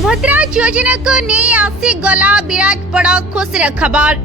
सुभद्रा योजना को नहीं आसी गला विराट बड़ खुशी खबर।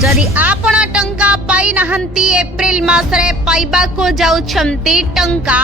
जदि आपण टंका पाई नाहंती एप्रिल मासरे पाइबा को जाउछंती टंका।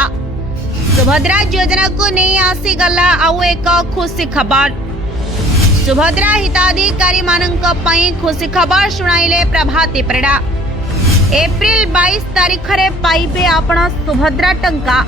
सुभद्रा योजना को नहीं आसी गला आउ एक खुशी खबर। सुभद्रा हिताधिकारी मानक पई खुशी खबर सुनाइले प्रभाती परिडा। एप्रिल 22 तारीख रे पाइबे आपण सुभद्रा टंका।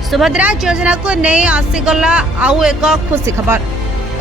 सुभद्रा योजना को नहीं आसीगला आउ एक खुशी खबर।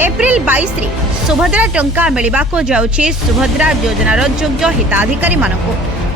एप्रिल 22 रे सुभद्रा टंका मिलवा को जाउछि। सुभद्रा योजनार योग्य हिताधिकारी मानक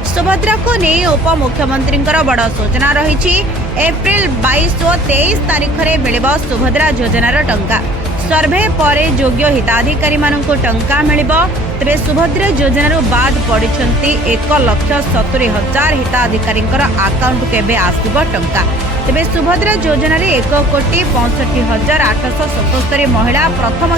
सुभद्रा को नहीं उप मुख्यमंत्री बड़ सूचना रही। एप्रिल 22 और 23 तारीख रे मिलिबो सुभद्रा योजनार टंका। सर्वे पर योग्य हिताधिकारी मानक टंका मिलिबो। तेरे सुभद्रा योजनार बाद पड़िछंती 1,70,000 हिताधिकारी अकाउंट केबे आसीबो टंका। तेबे सुभद्रा योजना रे 1,65,877 महिला प्रथम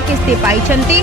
किस्ती पाइछंती।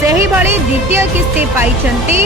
सेही भली द्वितीय किस्ती पाइछंती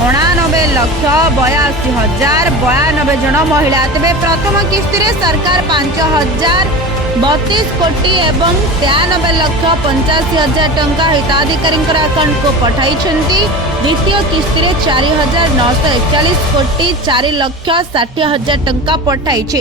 89,82,092 जन महिला। तेबे प्रथम किस्ती रे सरकार 5,032 कोटी एवं 93,85,000 टंका हिताधिकारी अकाउंट को पठाइछंती। द्वितीय किस्ती रे 4,941 कोटी 4,60,000 टंका पठाइछे।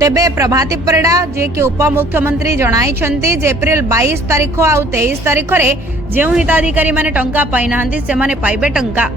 तेबे प्रभाती परिडा जे कि उप मुख्यमंत्री जणाइछंती जे एप्रिल 22 तारीख आ 23 तारीख रे जे हिताधिकारी माने टंका पाई नाहंती से माने पाइबे टंका।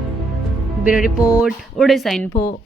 Bureau report Odisha info.